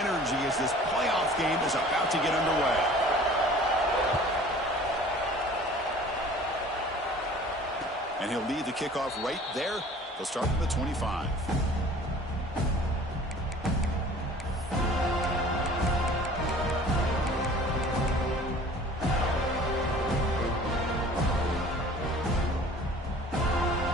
energy as this playoff game is about to get underway. And he'll lead the kickoff right there. They'll start from the 25.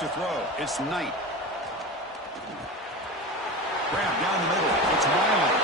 To throw. It's Knight. Grab down the middle. It's Riley.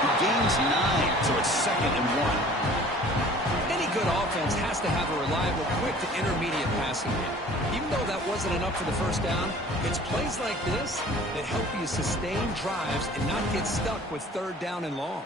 He gains 9, so it's 2nd and 1. Any good offense has to have a reliable, quick to intermediate passing game. Even though that wasn't enough for the first down, it's plays like this that help you sustain drives and not get stuck with 3rd down and long.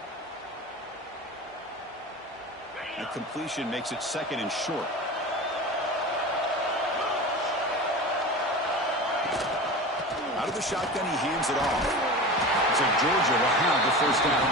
That completion makes it 2nd and short. Out of the shotgun, he hands it off. So Georgia will have the first down.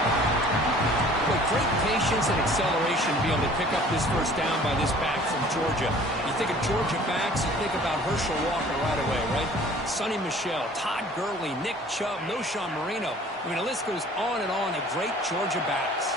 With great patience and acceleration to be able to pick up this first down by this back from Georgia. You think of Georgia backs, you think about Herschel Walker right away, right? Sonny Michel, Todd Gurley, Nick Chubb, Noshawn Marino. I mean, the list goes on and on of great Georgia backs.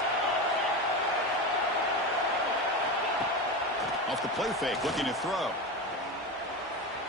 Off the play fake, looking to throw.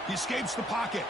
He escapes the pocket.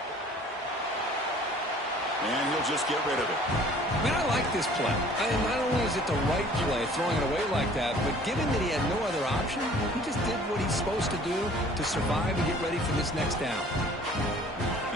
And he'll just get rid of it. I mean, I like this play. And not only is it the right play, throwing it away like that, but given that he had no other option, he just did what he's supposed to do to survive and get ready for this next down.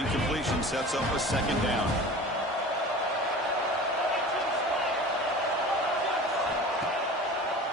Incompletion sets up a 2nd down.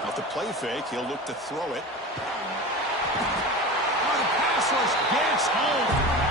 Off the play fake, he'll look to throw it. Oh, the pass rush gets home.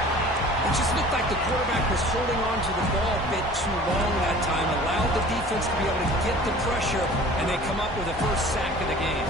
It just looked like the quarterback was holding on to the ball a bit too long that time, allowed the defense to be able to get the pressure, and they come up with the first sack of the game.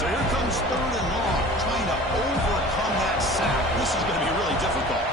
So here comes 3rd and long, trying to overcome that sack. This is going to be really difficult.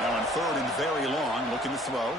Now on 3rd and very long, looking to throw.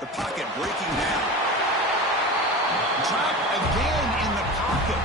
The pocket breaking down. Trapped again in the pocket.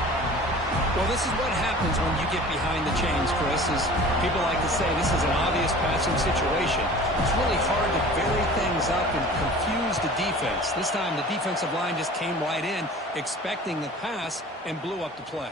Well, this is what happens when you get behind the chains, Chris. Is people like to say this is an obvious passing situation. It's really hard to vary things up and confuse the defense. This time the defensive line just came right in, expecting the pass, and blew up the play.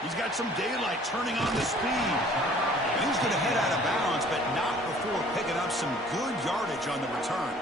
He's got some daylight turning on the speed. And he's going to head out of bounds, but not before picking up some good yardage on the return.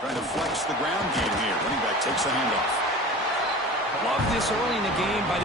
Trying to flex the ground game here. Running back takes the handoff. Love this early in the game by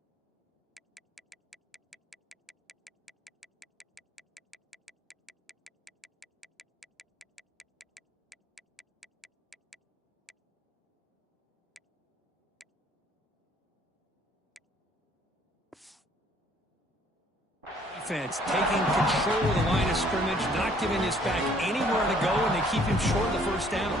defense taking control of the line of scrimmage, not giving this back anywhere to go, and they keep him short of the first down.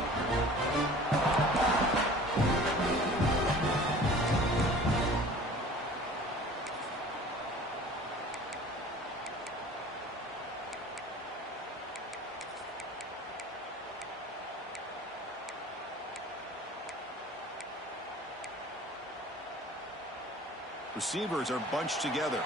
Receivers are bunched together.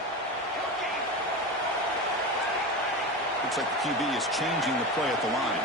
Looks like the QB is changing the play at the line.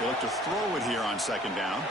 They look to throw it here on 2nd down.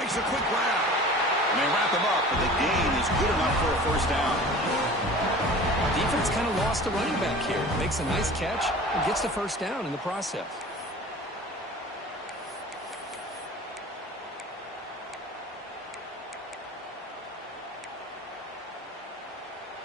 Makes a quick grab. And they wrap him up, but the gain is good enough for a first down. Defense kind of lost the running back here. Makes a nice catch and gets the first down in the process.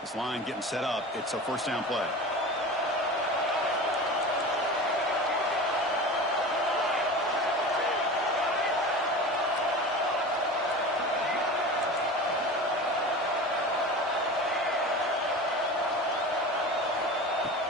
This line getting set up. It's a first down play.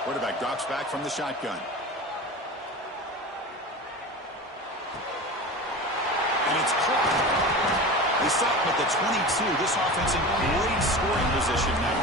Quarterback drops back from the shotgun. And it's caught. They set up at the 22. This offense in great scoring position now.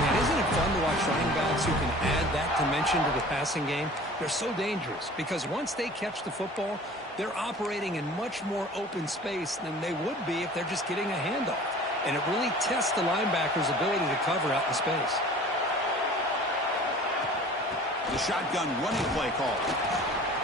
Man, isn't it fun to watch running backs who can add that dimension to the passing game? They're so dangerous because once they catch the football, they're operating in much more open space than they would be if they're just getting a handoff. And it really tests the linebacker's ability to cover out in space. The shotgun running play call.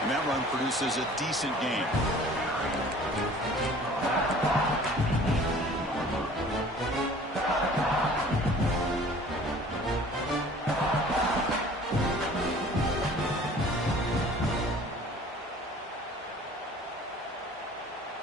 And that run produces a decent gain.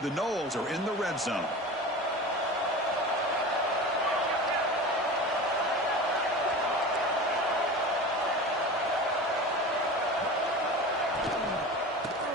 The Noles are in the red zone.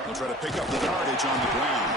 He'll try to pick up the yardage on the ground.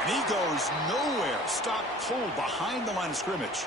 And he goes nowhere. Stop pulled behind the line of scrimmage.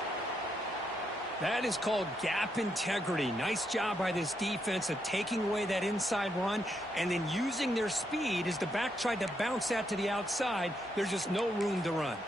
That is called gap integrity. Nice job by this defense of taking away that inside run and then using their speed as the back tried to bounce that to the outside. There's just no room to run.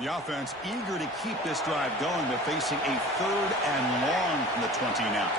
The offense eager to keep this drive going, but facing a 3rd and long from the 20 now.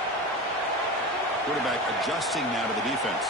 Quarterback adjusting now to the defense.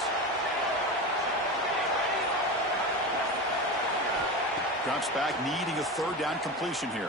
Drops back, needing a 3rd down completion here.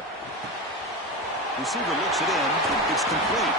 Receiver looks it in. It's complete.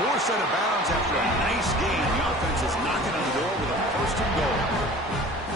Forced out of bounds after a nice gain. The offense is knocking on the door with a 1st and goal.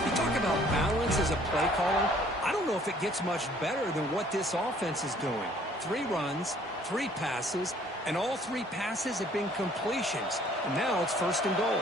You talk about balance as a play caller. I don't know if it gets much better than what this offense is doing. 3 runs, 3 passes, and all 3 passes have been completions. And now it's 1st and goal.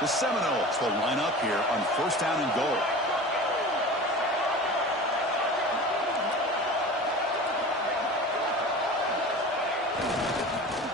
The Seminoles will line up here on 1st down and goal.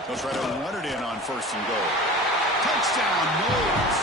They'll try to run it in on 1st and goal. Touchdown, Noles,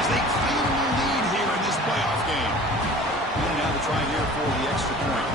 as they claim the lead here in this playoff game. And now to try here for the extra point.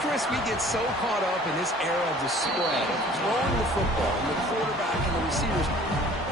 Chris, we get so caught up in this era of the spread, of throwing the football, and the quarterback and the receivers.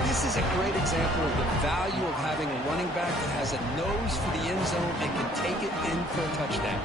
This is a great example of the value of having a running back that has a nose for the end zone and can take it in for a touchdown.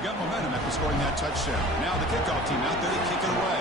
Got momentum after scoring that touchdown. Now the kickoff team out there to kick it away.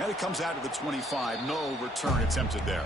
And it comes out to the 25. No return attempted there.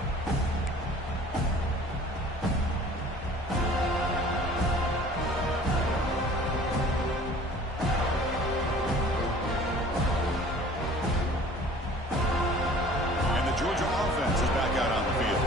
And the Georgia offense is back out on the field.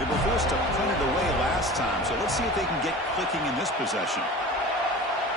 They were forced to punt it away last time, so let's see if they can get clicking in this possession.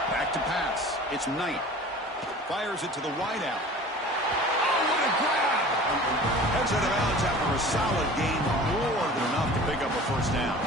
Back to pass. It's Knight. Fires it to the wideout. Heads out of bounds after a solid gain, more than enough to pick up a 1st down.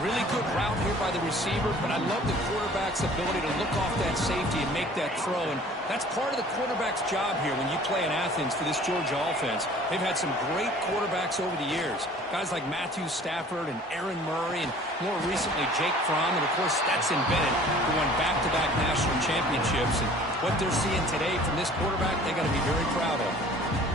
Really good route here by the receiver, but I love the quarterback's ability to look off that safety and make that throw. And that's part of the quarterback's job here when you play in Athens for this Georgia offense. They've had some great quarterbacks over the years. Guys like Matthew Stafford and Aaron Murray and more recently Jake Fromm and, of course, Stetson Bennett, who won back-to-back national championships. And what they're seeing today from this quarterback, they got to be very proud of.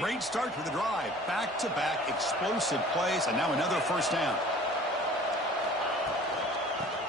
Great start for the drive. Back-to-back explosive plays, and now another 1st down.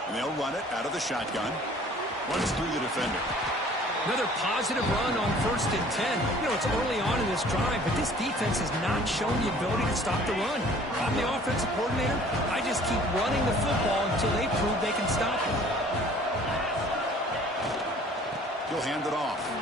And they'll run it out of the shotgun. Runs through the defender. Another positive run on 1st and 10. You know, it's early on in this drive, but this defense has not shown the ability to stop the run. I'm the offensive coordinator. I just keep running the football until they prove they can stop it. He'll hand it off. Oh,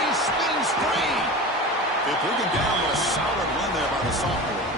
he spins free. They bring him down with a solid run there by the sophomore.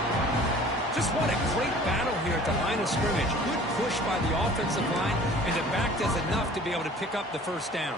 Just what a great battle here at the line of scrimmage. Good push by the offensive line, and the back does enough to be able to pick up the first down.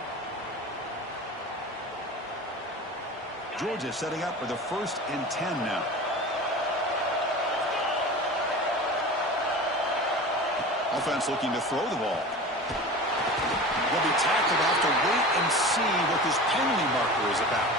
Georgia setting up for the 1st and 10 now. Offense looking to throw the ball. Will be tackled off to wait and see what this penalty marker is about.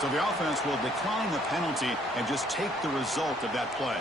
So the offense will decline the penalty and just take the result of that play.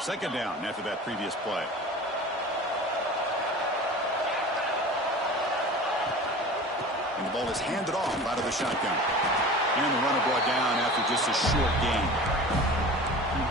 Second down after that previous play. And the ball is handed off out of the shotgun. And the runner brought down after just a short gain.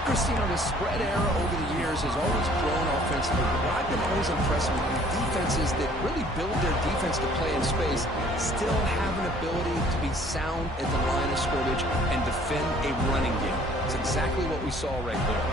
Christine, the spread era over the years has always grown offensively. But I've been always impressed with defenses that really build their defense to play in space, still have an ability to be sound at the line of scrimmage and defend a running game. It's exactly what we saw right there.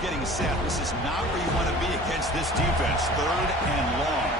Getting set. This is not where you want to be against this defense. 3rd and long.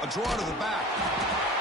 A draw to the back.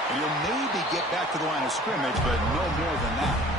And he'll maybe get back to the line of scrimmage, but no more than that.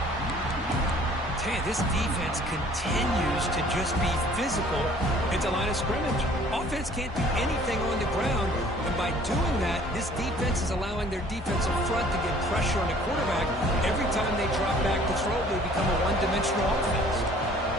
Tell you, this defense continues to just be physical at the line of scrimmage. Offense can't do anything on the ground, and by doing that, this defense is allowing their defensive front to get pressure on the quarterback. Every time they drop back to throw, they become a one-dimensional offense.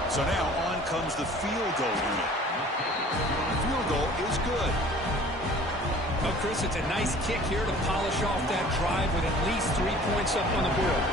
So now on comes the field goal unit. The field goal is good. Oh, Chris, it's a nice kick here to polish off that drive with at least 3 points up on the board.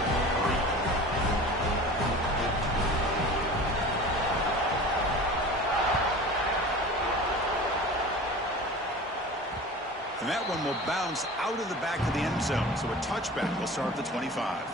And that one will bounce out of the back of the end zone. So a touchback will start at the 25.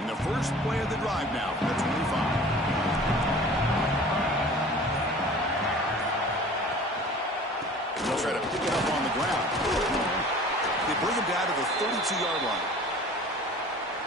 And the first play of the drive now for the 25. They'll try to pick it up on the ground. They bring him down to the 32-yard line.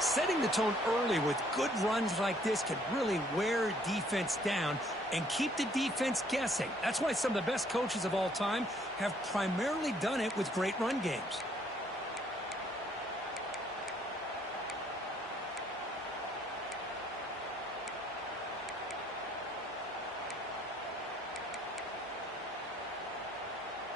Setting the tone early with good runs like this can really wear defense down and keep the defense guessing. That's why some of the best coaches of all time have primarily done it with great run games.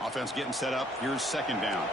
Offense getting set up. Here's second down.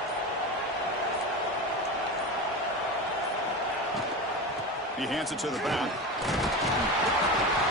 He hands it to the back.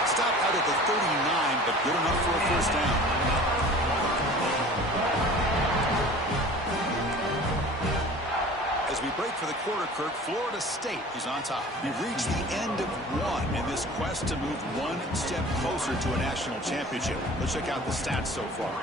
Stop out at the 39, but good enough for a first down. As we break for the quarter, Kirk, Florida State is on top. We've reached the end of one in this quest to move one step closer to a national championship. Let's check out the stats so far.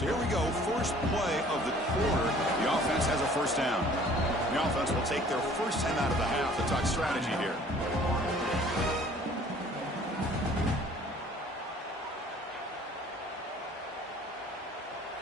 Here we go, first play of the quarter. The offense has a first down. The offense will take their first 10 out of the half to talk strategy here.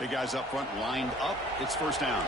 Big guys up front lined up. It's first down.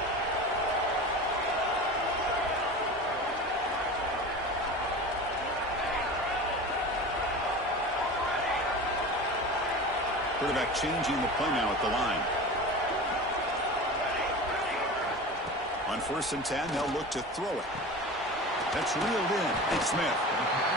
Quarterback changing the play now at the line. On 1st and 10, they'll look to throw it. That's reeled in. It's Smith.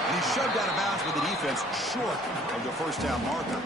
And he's shoved out of bounds with the defense short of the first down marker.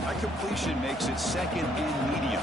That completion makes it second and medium.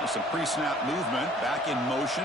With some pre-snap movement, back in motion.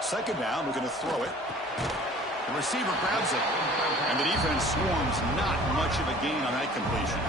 Second down, we're going to throw it. The receiver grabs it, and the defense swarms. Not much of a gain on that completion.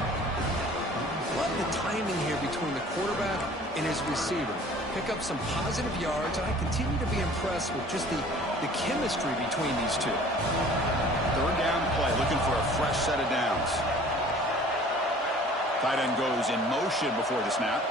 Love the timing here between the quarterback and his receiver. Pick up some positive yards, and I continue to be impressed with just the chemistry between these two. Third down play, looking for a fresh set of downs. Tight end goes in motion before the snap.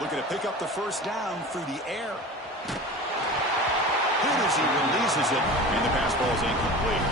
Looking to pick up the first down through the air. Good as he releases it, and the pass ball is incomplete.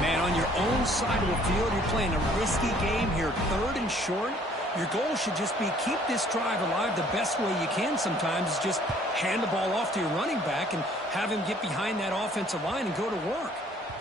Man, on your own side of the field, you're playing a risky game here. Third and short. Your goal should just be keep this drive alive the best way you can sometimes is just hand the ball off to your running back and have him get behind that offensive line and go to work.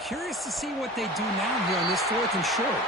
Curious to see what they do now here on this fourth and short.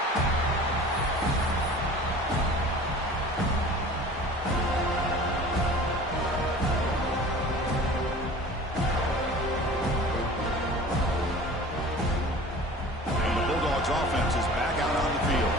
Offense is back out on the field.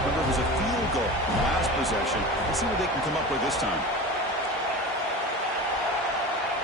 Remember, it was a field goal in the last possession. Let's see what they can come up with this time.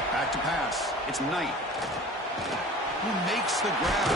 Back to pass. It's Knight. Who makes the grab?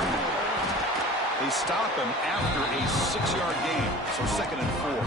They stop him after a 6-yard gain. So second and 4.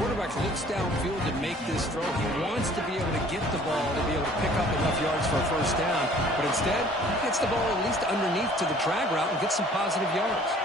Quarterback looks downfield to make this throw. He wants to be able to get the ball to be able to pick up enough yards for a first down. But instead, he gets the ball at least underneath to the drag route and gets some positive yards.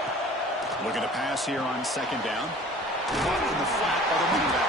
Looking to pass here on second down. Caught in the flat by the running back.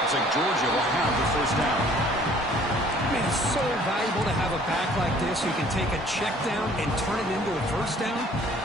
Looks like Georgia will have the first down. I mean, it's so valuable to have a back like this who can take a check down and turn it into a first down.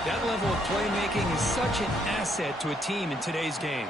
That level of playmaking is such an asset to a team in today's game.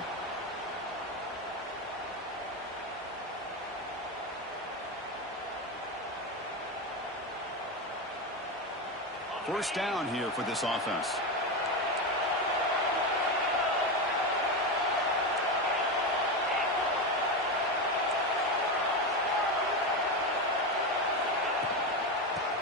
First down here for this offense.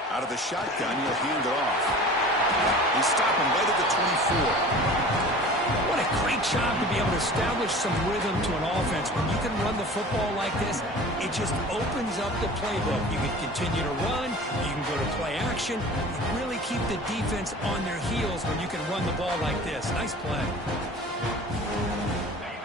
Out of the shotgun, you'll hand it off. They stop him right at the 24. What a great job to be able to establish some rhythm to an offense. When you can run the football like this, it just opens up the playbook. You can continue to run. You can go to play action. You really keep the defense on their heels when you can run the ball like this. Nice play.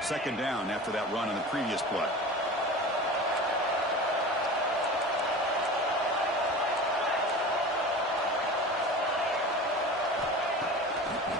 Second down after that run on the previous play.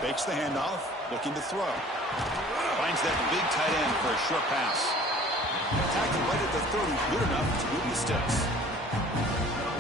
Fakes the handoff, looking to throw. Finds that big tight end for a short pass. Tackled right at the 30, good enough to move the sticks.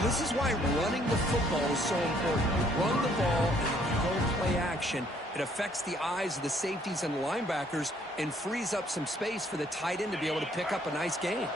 This is why running the football is so important. You run the ball and you go play action. It affects the eyes of the safeties and linebackers and frees up some space for the tight end to be able to pick up a nice gain.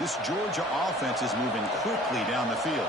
This Georgia offense is moving quickly down the field.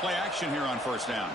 Play action here on first down.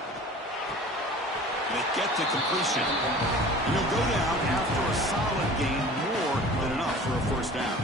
They get to completion. And he'll go down after a solid gain, more than enough for a first down.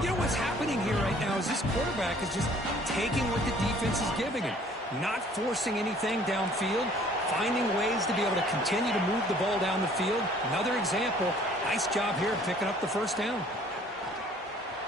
You know what's happening here right now is this quarterback is just taking what the defense is giving him, not forcing anything downfield, finding ways to be able to continue to move the ball down the field. Another example, nice job here picking up the first down.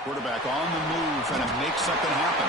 Quarterback on the move, trying to make something happen.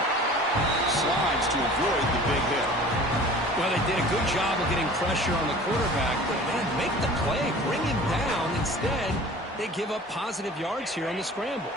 Slides to avoid the big hit. Well, they did a good job of getting pressure on the quarterback, but man, make the play, bring him down. Instead, they give up positive yards here on the scramble.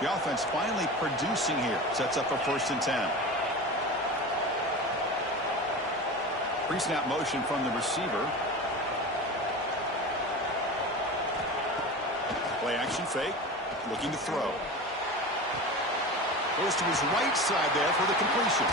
The offense finally producing here. Sets up a first and 10. Pre-snap motion from the receiver. Play action fake. Looking to throw. Goes to his right side there for the completion.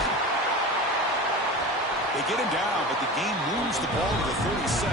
They get him down, but the game moves the ball to the 37.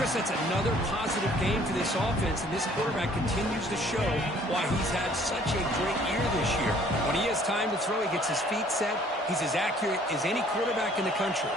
Chris, that's another positive game for this offense, and this quarterback continues to show why he's had such a great year this year. When he has time to throw, he gets his feet set. He's as accurate as any quarterback in the country.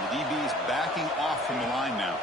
The DB is backing off from the line now.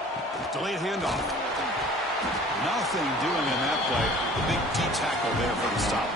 Delayed handoff. Nothing doing in that play. The big D tackle there for the stop.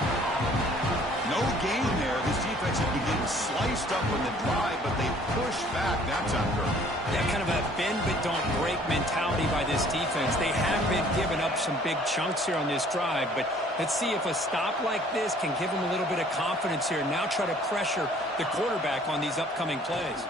No gain there. This defense has been getting sliced up on the drive, but they push back that time, Kirk. Yeah, kind of a bend but don't break mentality by this defense. They have been giving up some big chunks here on this drive, but let's see if a stop like this can give them a little bit of confidence here. Now try to pressure the quarterback on these upcoming plays.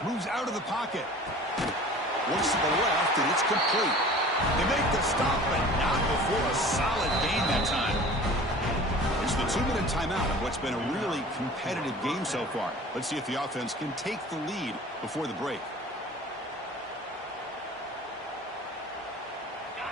Moves out of the pocket. Looks to the left, and it's complete. They make the stop, but not before a solid gain that time. It's the 2-minute timeout of what's been a really competitive game so far. Let's see if the offense can take the lead before the break.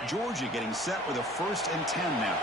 Georgia getting set with a 1st and 10 now.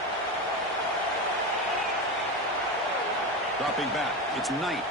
Dropping back. It's Knight.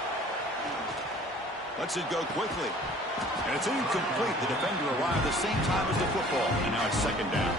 Lets it go quickly. And it's incomplete. The defender arrived the same time as the football. And now it's 2nd down.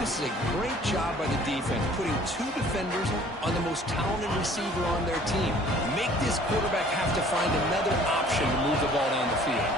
This is a great job by the defense, putting 2 defenders on the most talented receiver on their team. Make this quarterback have to find another option to move the ball down the field.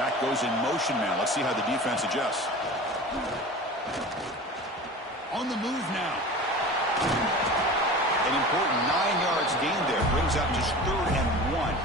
Back goes in motion now. Let's see how the defense adjusts. On the move now. An important 9 yards gain there. Brings up just 3rd and 1.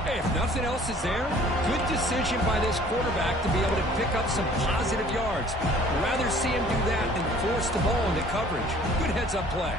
Hey, if nothing else is there, good decision by this quarterback to be able to pick up some positive yards. I'd rather see him do that than force the ball into coverage. Good heads-up play.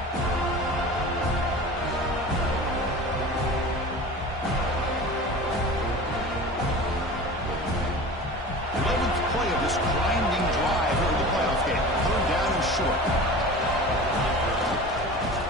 11th play of this grinding drive here in the playoff game. 3rd down and short.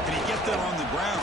Can he get there on the ground?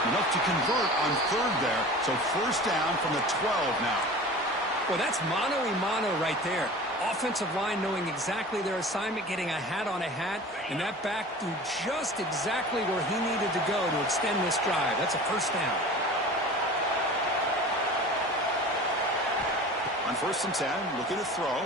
Enough to convert on 3rd there. So 1st down from the 12 now. Well, that's mano-a-mano right there. Offensive line knowing exactly their assignment, getting a hat on a hat, and that back threw just exactly where he needed to go to extend this drive. That's a 1st down. On 1st and 10, looking to throw.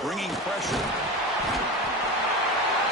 Bringing pressure.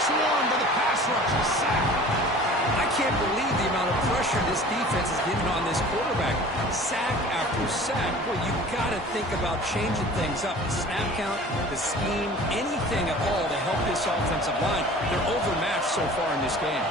Swarmed by the pass rush. A sack. I can't believe the amount of pressure this defense is getting on this quarterback. Sack after sack. Boy, you've got to think about changing things up. The snap count, the scheme, anything at all to help this offensive line. They're overmatched so far in this game.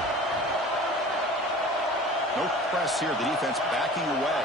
No press here. The defense backing away.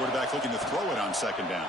Quarterback looking to throw it on 2nd down.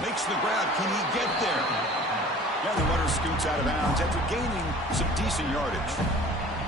Makes the grab. Can he get there? Yeah, the runner scoots out of bounds after gaining some decent yardage.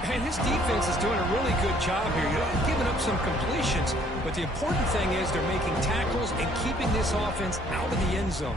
And his defense is doing a really good job here. You know, giving up some completions, but the important thing is they're making tackles and keeping this offense out of the end zone.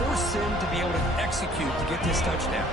Force them to be able to execute to get this touchdown.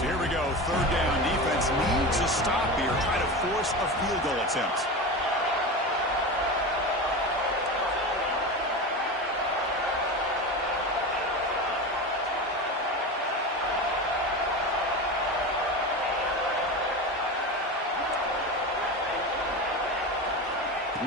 So here we go, 3rd down. Defense needs a stop here. Try to force a field goal attempt.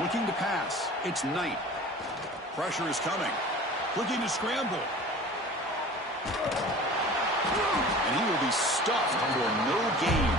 Looking to pass. It's Knight. Pressure is coming. Looking to scramble. And he will be stuffed for no gain.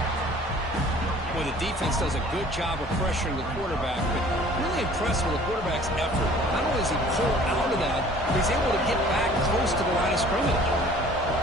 Well, the defense does a good job of pressuring the quarterback, but really impressed with the quarterback's effort. Not only does he pull out of that, but he's able to get back close to the line of scrimmage.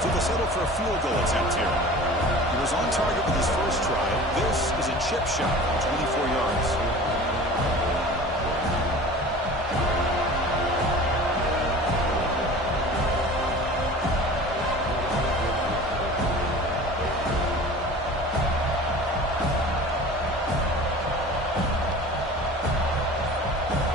So they'll settle for a field goal attempt here. He was on target with his first try. This is a chip shot from 24 yards.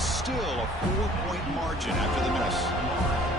It's still a 4-point margin after the miss.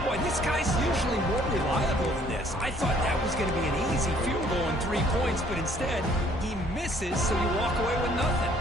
Boy, this guy's usually more reliable than this. I thought that was going to be an easy field goal and 3 points, but instead, he misses, so you walk away with nothing.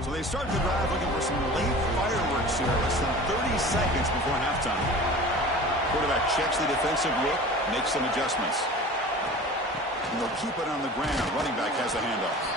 So they start the drive looking for some late fireworks here. Less than 30 seconds before halftime. Quarterback checks the defensive look, makes some adjustments. And they'll keep it on the ground. Running back has the handoff.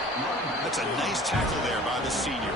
That's a nice tackle there by the senior.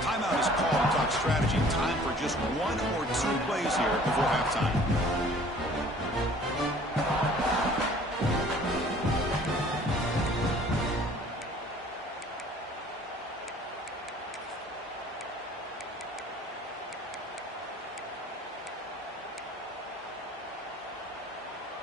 Timeout is called to talk strategy. Time for just 1 or 2 plays here before halftime.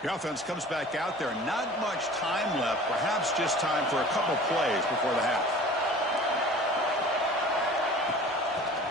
The offense comes back out there. Not much time left. Perhaps just time for a couple plays before the half.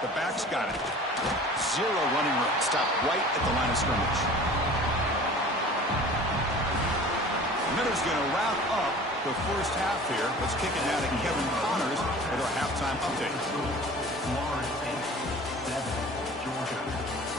The back's got it. 0 running room. Stopped right at the line of scrimmage. Miller's going to wrap up the first half here. Let's kick it down to Kevin Connors with our halftime update. Florida State 7, Georgia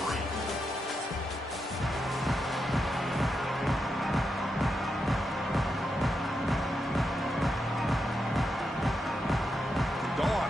3.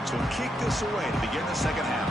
Will kick this away to begin the second half.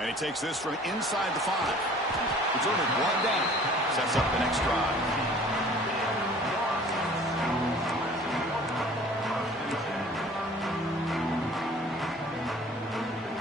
And he takes this from inside the 5. It's only 1 down. Sets up the next drive.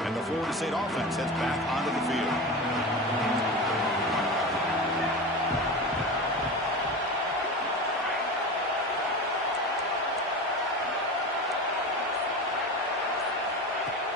And the Florida State offense heads back onto the field.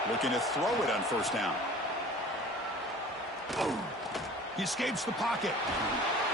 Looking to throw it on first down. Oh. He escapes the pocket.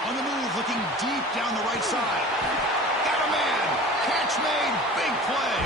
On the move, looking deep down the right side. Got a man. Catch made. Big play.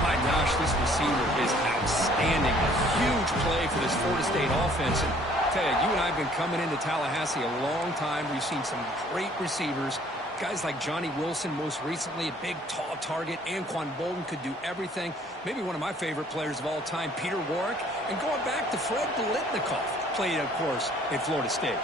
My gosh, this receiver is outstanding. A huge play for this Florida State offense. And Ted, you and I have been coming into Tallahassee a long time. We've seen some great receivers. Guys like Johnny Wilson, most recently, a big, tall target. Anquan Bolden could do everything. Maybe one of my favorite players of all time, Peter Warrick. And going back to Fred Biletnikoff, played, of course, at Florida State.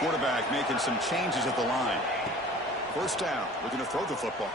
Quarterback making some changes at the line. First down, looking to throw the football.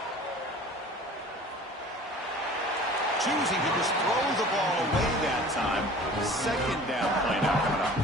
Choosing to just throw the ball away that time. Second down play now coming up.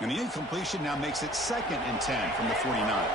And the incompletion now makes it 2nd and 10 from the 49.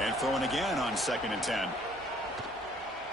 And throwing again on 2nd and 10.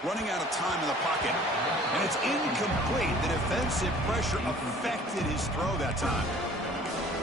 Running out of time in the pocket. And it's incomplete. The defensive pressure affected his throw that time.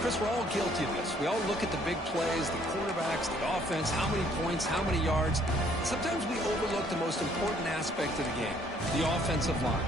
Chris, we're all guilty of this. We all look at the big plays, the quarterbacks, the offense, how many points, how many yards. Sometimes we overlook the most important aspect of the game, the offensive line.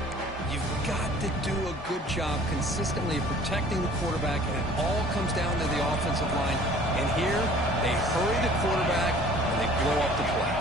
You've got to do a good job consistently of protecting the quarterback, and it all comes down to the offensive line. And here, they hurry the quarterback, and they blow up the play.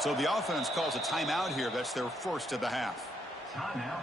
So the offense calls a timeout here. That's their first of the half. Timeout,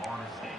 Florida State.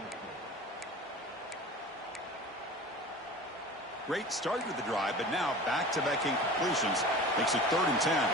Great start to the drive, but now back-to-back incompletions makes it 3rd and 10.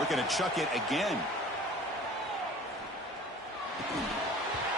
Looking to chuck it again.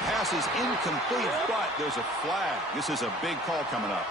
Pass is incomplete, but there's a flag. This is a big call coming up.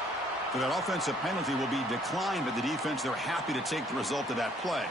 So that offensive penalty will be declined by the defense. They're happy to take the result of that play.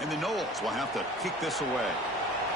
And the Knowles will have to kick this away.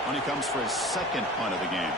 When he comes for his second punt of the game.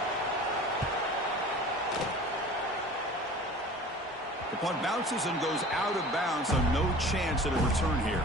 The punt bounces and goes out of bounds, so no chance at a return here.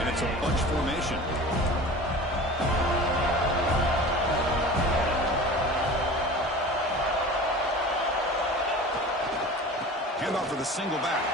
And it's a bunch formation. Handoff for the single back.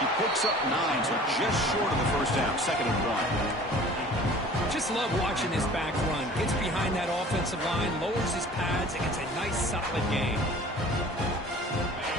He picks up 9, so just short of the first down. 2nd and 1. Just love watching this back run. Gets behind that offensive line, lowers his pads, and gets a nice solid gain.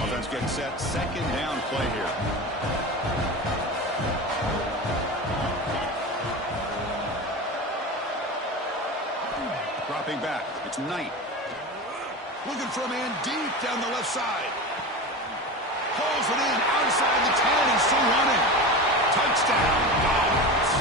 Offense getting set. 2nd down play here. Dropping back. It's Knight. Looking for a man deep down the left side. Pulls it in outside the 10. He's still running. Touchdown, Dogs.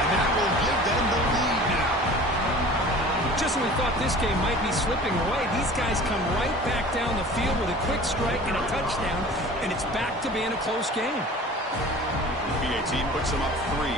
And that will give them the lead now. Just when we thought this game might be slipping away, these guys come right back down the field with a quick strike and a touchdown, and it's back to being a close game. The PAT puts them up 3.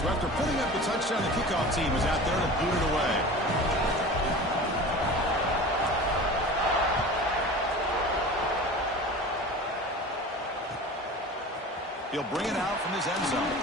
So after putting up the touchdown, the kickoff team is out there to boot it away. He'll bring it out from his end zone.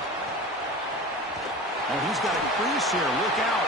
Oh, he's got a crease here. Look out.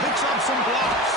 Picks up some blocks.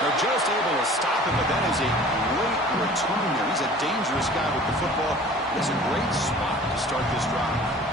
They're just able to stop him, but that is a great return there. He's a dangerous guy with the football. It's a great spot to start this drive.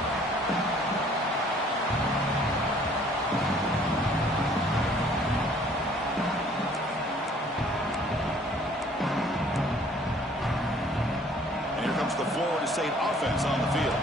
The Florida State offense on the field.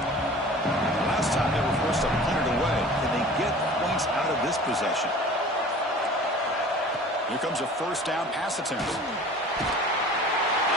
Last time they were forced to punt it away. Can they get points out of this possession? Here comes a first down pass attempt. Oh,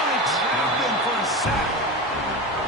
they trap him for a sack.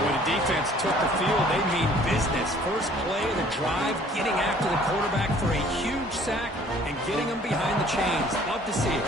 When the defense took the field, they mean business. First play of the drive, getting after the quarterback for a huge sack and getting him behind the chains. Love to see it.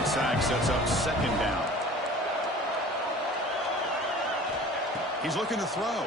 The sack sets up 2nd down. He's looking to throw.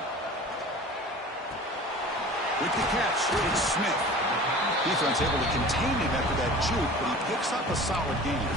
With the catch, it's Smith. Defense able to contain him after that juke, but he picks up a solid gain.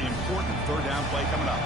Important 3rd down play coming up.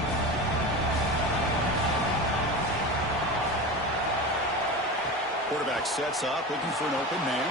Quarterback sets up, looking for an open man.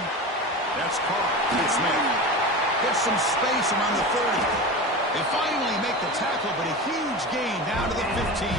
That's caught. It's Smith. Gets some space around the 30. They finally make the tackle, but a huge gain down to the 15.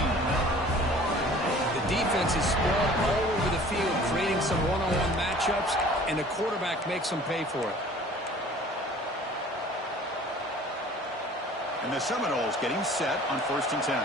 The defense is spread all over the field, creating some one-on-one matchups, and the quarterback makes them pay for it. And the Seminoles getting set on 1st and 10.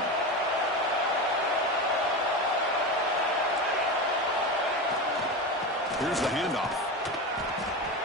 Here's the handoff.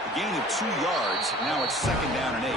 A gain of 2 yards. Now it's 2nd down and 8.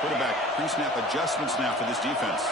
Quarterback pre-snap adjustments now for this defense.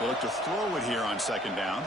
They look to throw it here on 2nd down.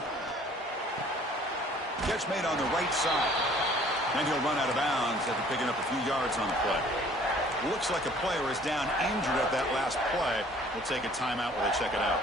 Catch made on the right side. And he'll run out of bounds after picking up a few yards on the play. Looks like a player is down injured at that last play. We'll take a timeout while they check it out.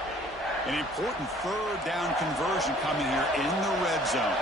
An important 3rd down conversion coming here in the red zone.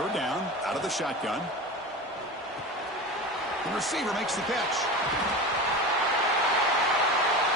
third down, out of the shotgun. The receiver makes the catch.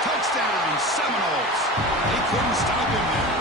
Touchdown, Seminoles. They couldn't stop him there.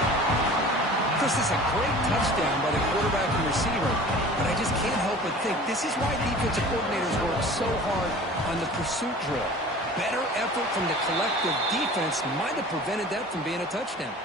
This is a great touchdown by the quarterback and receiver, but I just can't help but think this is why defensive coordinators work so hard on the pursuit drill. Better effort from the collective defense might have prevented that from being a touchdown.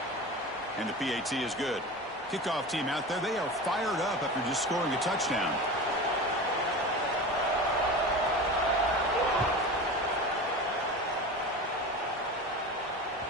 And the PAT is good. Kickoff team out there, they are fired up after just scoring a touchdown.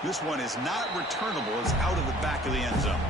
This one is not returnable. It's out of the back of the end zone.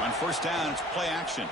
On first down, it's play action.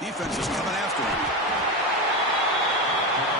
Defense is coming after him.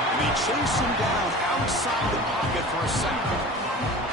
And they chase him down outside the pocket for a sack.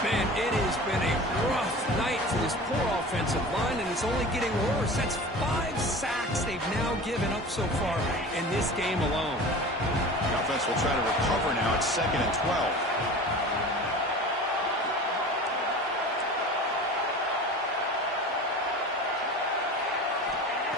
Man, it has been a rough night for this poor offensive line, and it's only getting worse. That's 5 sacks they've now given up so far in this game alone. The offense will try to recover now. It's 2nd and 12.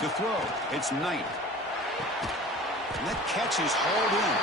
To throw, it's Knight. And that catch is hauled in.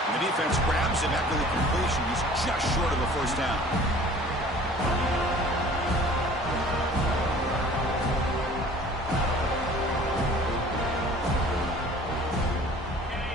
And the defense grabs him after the completion. He's just short of a first down.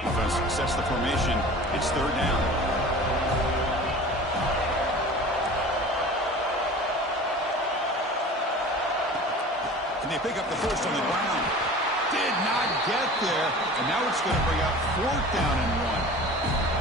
Offense sets the formation. It's third down. And they pick up the first on the ground. Did not get there. And now it's going to bring up 4th down and 1.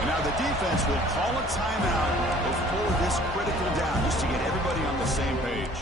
And now the defense will call a timeout before this critical down just to get everybody on the same page.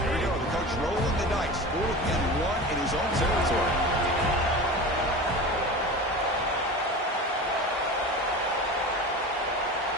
There we go. The coach rolling the dice. 4th and 1 in his own territory.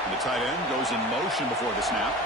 And the tight end goes in motion before the snap.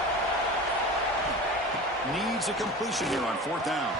Needs a completion here on 4th down.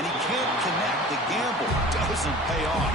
And he can't connect. The gamble doesn't pay off.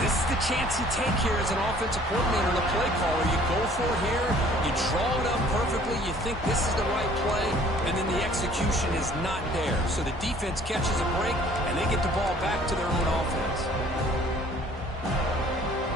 This is the chance you take here as an offensive coordinator and a play caller. You go for it here. You draw it up perfectly. You think this is the right play. And then the execution is not there. So the defense catches a break, and they get the ball back to their own offense.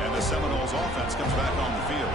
And the Seminoles offense comes back on the field.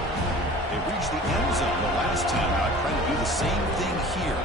They reached the end zone the last time out, trying to do the same thing here.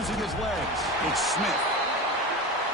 Using his legs, it's Smith.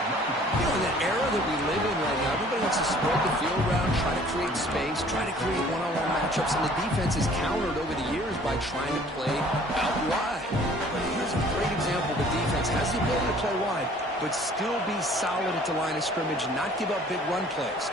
You know, in the era that we live in right now, everybody wants to spread the field around, try to create space, try to create one-on-one matchups, and the defense is countered over the years by trying to play out wide. But here's a great example. The defense has the ability to play wide, but still be solid at the line of scrimmage, not give up big run plays.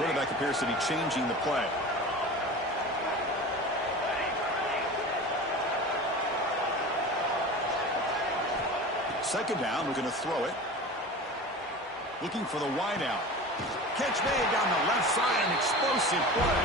Quarterback appears to be changing the play. Second down, we're going to throw it. Looking for the wideout. Catch made down the left side, an explosive play.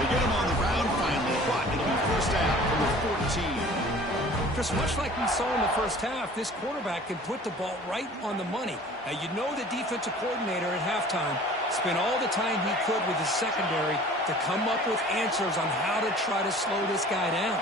They get him on the ground finally, but it'll be first down from the 14. Just much like we saw in the first half, this quarterback can put the ball right on the money. Now, you know the defensive coordinator at halftime spent all the time he could with his secondary to come up with answers on how to try to slow this guy down.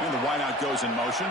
And the wideout goes in motion.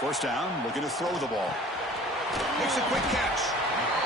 First down, looking to throw the ball. Makes a quick catch.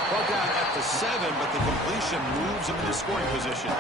Brought down at the 7, but the completion moves him into scoring position.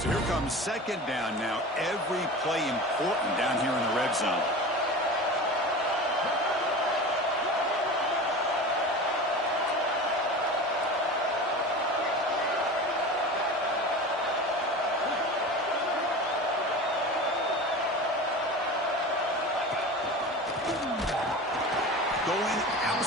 So here comes second down now. Every play important down here in the red zone.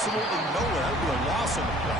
absolutely nowhere. That would be a loss on the play.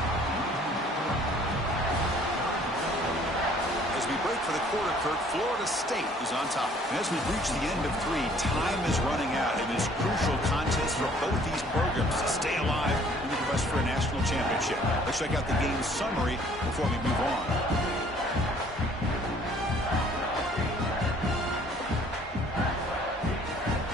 As we break for the quarter, Kurt, Florida State is on top. And as we reach the end of 3, time is running out in this crucial contest for both these programs to stay alive in the quest for a national championship. Let's check out the game summary before we move on.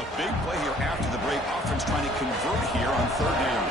A big play here after the break. Offense trying to convert here on 3rd down.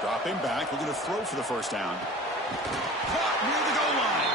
Dropping back, looking to throw for the 1st down. Caught near the goal line.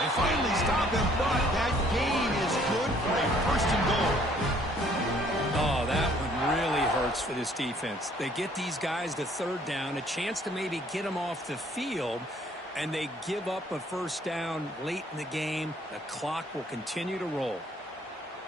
They finally stop him, but that gain is good for a 1st and goal. Oh, that one really hurts for this defense. They get these guys to 3rd down, a chance to maybe get them off the field, and they give up a 1st down late in the game. The clock will continue to roll.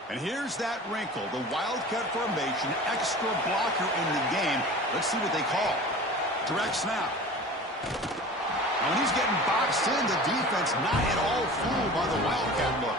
And here's that wrinkle, the Wildcat formation, extra blocker in the game. Let's see what they call. Direct snap. Now when he's getting boxed in, the defense not at all fooled by the Wildcat look.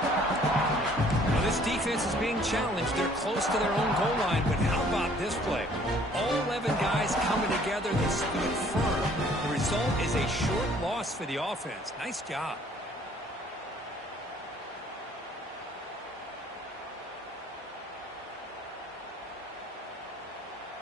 Well, this defense is being challenged. They're close to their own goal line, but how about this play? All 11 guys coming together, they stood firm. The result is a short loss for the offense. Nice job.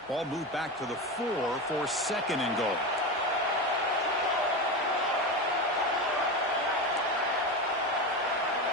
Ball moved back to the 4 for 2nd and goal.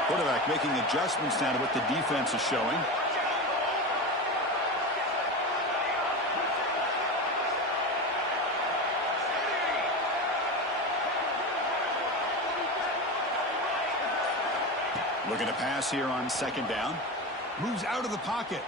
Quarterback making adjustments now to what the defense is showing. Looking to pass here on 2nd down. Moves out of the pocket.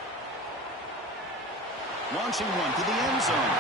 Launching one to the end zone.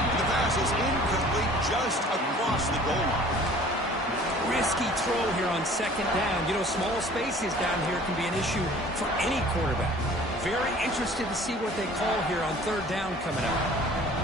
And the pass is incomplete just across the goal line. Risky throw here on 2nd down. You know, small spaces down here can be an issue for any quarterback. Very interested to see what they call here on 3rd down coming up.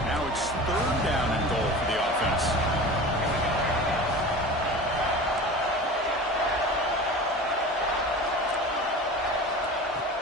Now it's 3rd down and goal for the offense.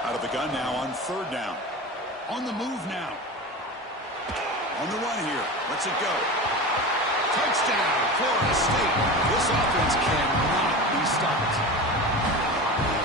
Out of the gun now on 3rd down. On the move now. On the run here. Let's it go. Touchdown, Florida State. This offense cannot be stopped.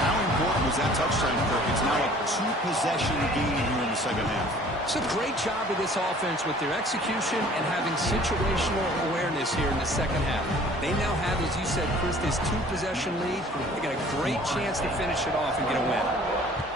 How important was that touchdown, Kirk? It's now a 2-possession game here in the 2nd half. It's a great job of this offense with their execution and having situational awareness here in the 2nd half. They now have, as you said, Chris, this 2-possession lead. They got a great chance to finish it off and get a win.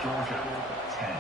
Georgia, 10.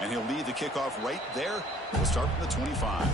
And he'll lead the kickoff right there. We'll start from the 25.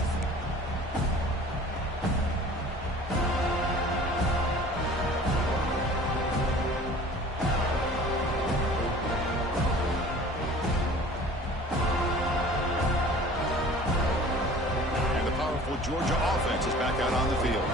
And the powerful Georgia offense is back out on the field.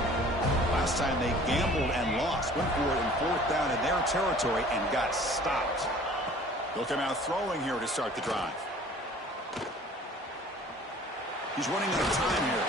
Last time they gambled and lost. Went for it in 4th down in their territory and got stopped. They'll come out throwing here to start the drive. He's running out of time here.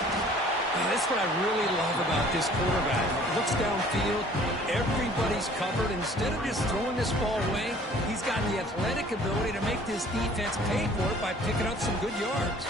That's what I really love about this quarterback. Looks downfield. Everybody's covered. Instead of just throwing this ball away, he's got the athletic ability to make this defense pay for it by picking up some good yards.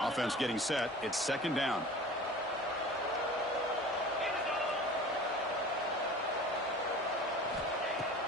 Offense getting set. It's 2nd down.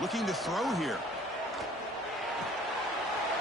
Looking to throw here.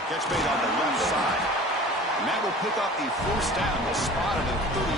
Catch made on the left side. And that will pick up the 1st down. They'll spot it at 38.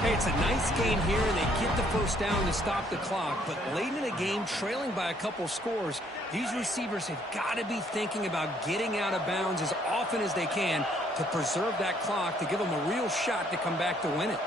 Hey, it's a nice game here, and they get the 1st down to stop the clock. But late in the game, trailing by a couple scores, these receivers have got to be thinking about getting out of bounds as often as they can to preserve that clock, to give them a real shot to come back to win it.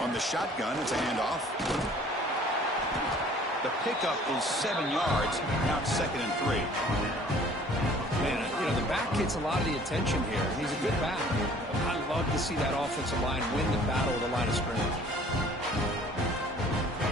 On the shotgun, it's a handoff. The pickup is 7 yards. Now it's 2nd and 3. Man, you know, the back gets a lot of the attention here. He's a good back. I love to see that offensive line win the battle of the line of scrimmage.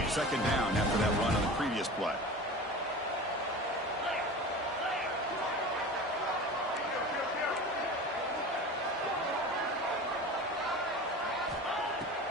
2nd down after that run on the previous play.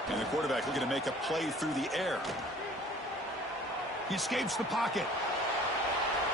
And the quarterback looking to make a play through the air. He escapes the pocket.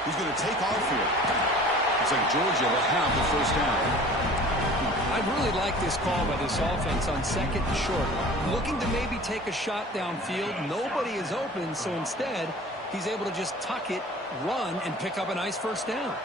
He's going to take off here. Looks like Georgia will have the first down. I really like this call by this offense on 2nd and short. Looking to maybe take a shot downfield. Nobody is open, so instead, he's able to just tuck it, run, and pick up a nice first down.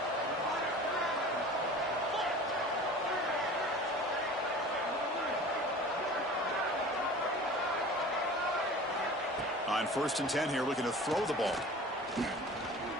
On 1st and 10 here, looking to throw the ball.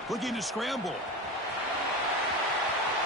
Looking to scramble.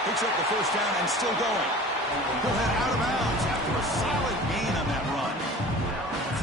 Picks up the first down and still going. He'll head out of bounds after a solid gain on that run.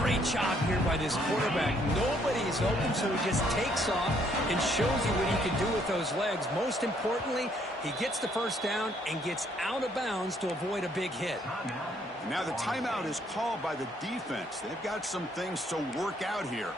Great job here by this quarterback. Nobody is open, so he just takes off and shows you what he can do with those legs. Most importantly, he gets the first down and gets out of bounds to avoid a big hit. Now the timeout is called by the defense. They've got some things to work out here.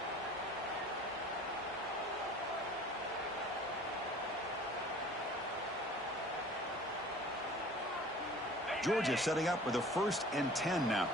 Georgia setting up with a 1st and 10 now.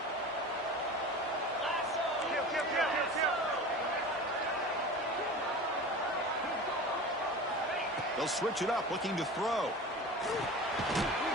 They'll switch it up, looking to throw.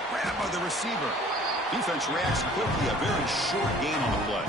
Grab by the receiver. Defense reacts quickly, a very short gain on the play.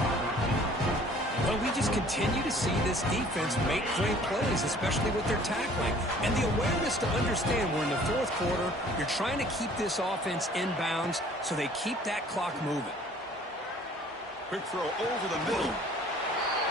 Well, we just continue to see this defense make great plays, especially with their tackling. And the awareness to understand we're in the 4th quarter, you're trying to keep this offense in bounds so they keep that clock moving. Quick throw over the middle.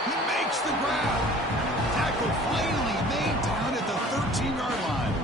He makes the grab. Tackle finally made down at the 13-yard line.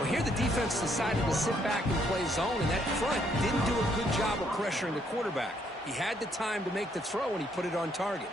Well, here the defense decided to sit back and play zone, and that front didn't do a good job of pressuring the quarterback. He had the time to make the throw, and he put it on target.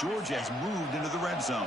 Georgia has moved into the red zone.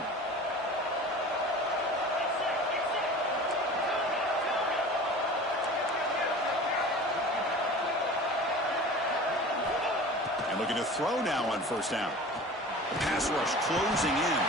And looking to throw now on 1st down. The pass rush closing in.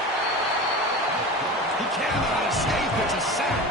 He cannot escape. It's a sack.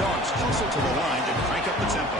Dogs hustle to the line to crank up the tempo.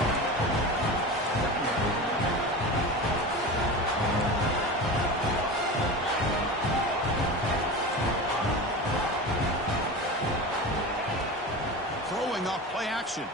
Play action.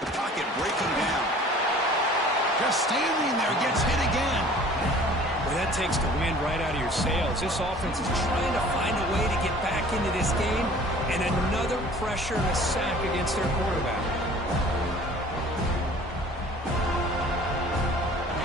The pocket breaking down. Just standing there, gets hit again. Well, that takes the wind right out of your sails. This offense is trying to find a way to get back into this game, and another pressure and a sack against their quarterback.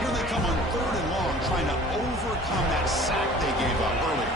Here they come on 3rd and long, trying to overcome that sack they gave up earlier.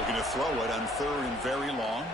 Looking to throw it on 3rd and very long.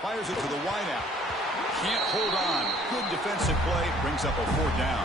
Fires it to the wideout. Can't hold on. Good defensive play. Brings up a 4th down.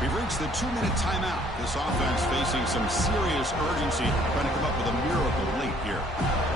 We've reached the 2-minute timeout. This offense facing some serious urgency, trying to come up with a miracle late here.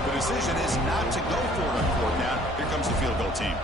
The decision is not to go for it on 4th down. Here comes the field goal team.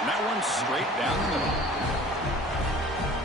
And that one's straight down the middle.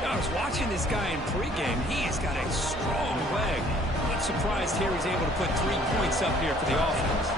I was watching this guy in pregame. He's got a strong leg. Not surprised here he's able to put 3 points up here for the offense.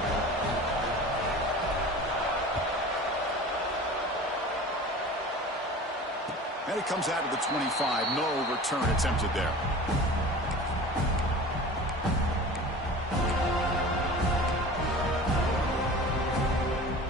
And it comes out of the 25. No return attempted there.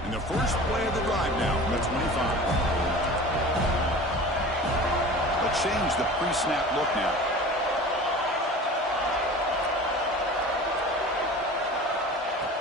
And the first play of the drive now from the 25. Change the pre-snap look now.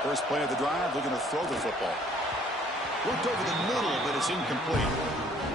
First play of the drive, looking to throw the football. Worked over the middle, but it's incomplete.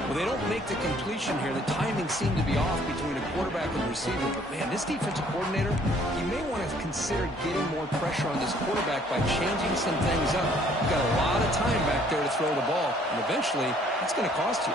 Well, they don't make the completion here. The timing seemed to be off between a quarterback and receiver. But, man, this defensive coordinator, he may want to consider getting more pressure on this quarterback by changing some things up. You've got a lot of time back there to throw the ball, and eventually it's going to cost you.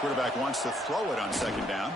Quarterback wants to throw it on 2nd down.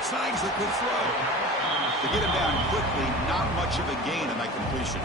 Snags the quick throw. To get him down quickly, not much of a gain on that completion.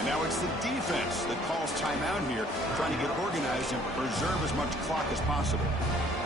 And Now it's the defense that calls timeout here, trying to get organized and preserve as much clock as possible.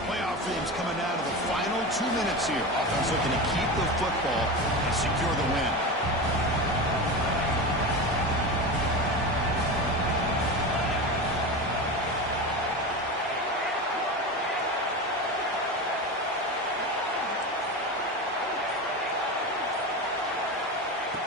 Playoff games coming down to the final 2 minutes here. Offense looking to keep the football and secure the win.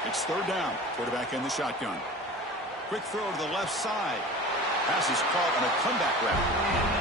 It's third down. Quarterback in the shotgun. Quick throw to the left side. Pass is caught on a comeback route.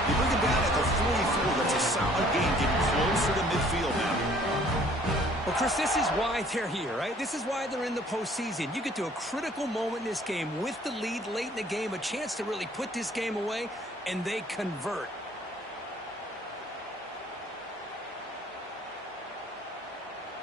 They bring it down at the 44. That's a solid gain, getting closer to midfield now. Well, Chris, this is why they're here, right? This is why they're in the postseason. You get to a critical moment in this game with the lead late in the game, a chance to really put this game away, and they convert.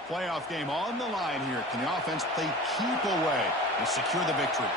Playoff game on the line here. Can the offense play keep away and secure the victory?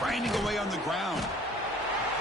Grinding away on the ground.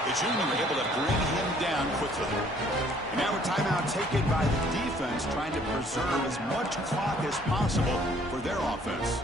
The junior able to bring him down quickly. And now a timeout taken by the defense, trying to preserve as much clock as possible for their offense.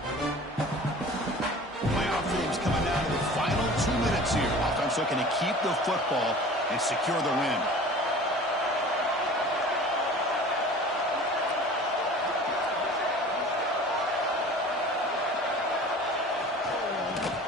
Playoff games coming down to the final 2 minutes here. Offense looking to keep the football and secure the win.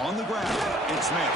On the ground, it's Smith.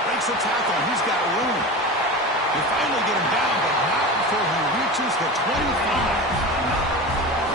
Breaks the tackle, and he's got room. They finally get him down, but not before he reaches the 25.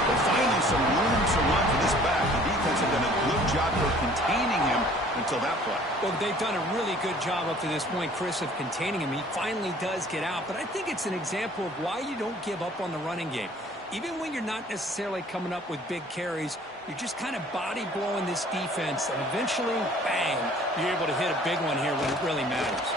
But finally some room to run for this back. The defense have done a good job of containing him until that play. Well, they've done a really good job up to this point, Chris, of containing him. He finally does get out, but I think it's an example of why you don't give up on the running game. Even when you're not necessarily coming up with big carries, you're just kind of body blowing this defense, and eventually, bang, you're able to hit a big one here when it really matters.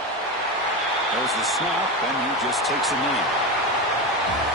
There's the snap, and he just takes a knee.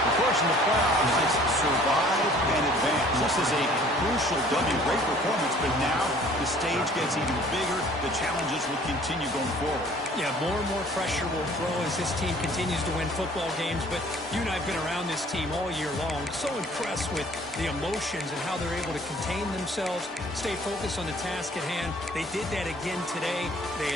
Of course, in the playoffs, it's survive and advance. This is a crucial W. Great performance, but now the stage gets even bigger. The challenges will continue going forward. Yeah, more and more pressure will grow as this team continues to win football games, but you and I have been around this team all year long. So impressed with the emotions and how they're able to contain themselves, stay focused on the task at hand. They did that again today. They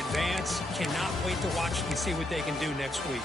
advance. Cannot wait to watch and see what they can do next week.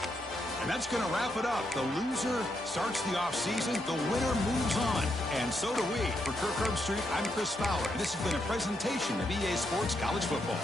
And that's going to wrap it up. The loser starts the offseason. The winner moves on. And so do we. For Kirk Herbstreit, I'm Chris Fowler. And this has been a presentation of EA Sports College Football.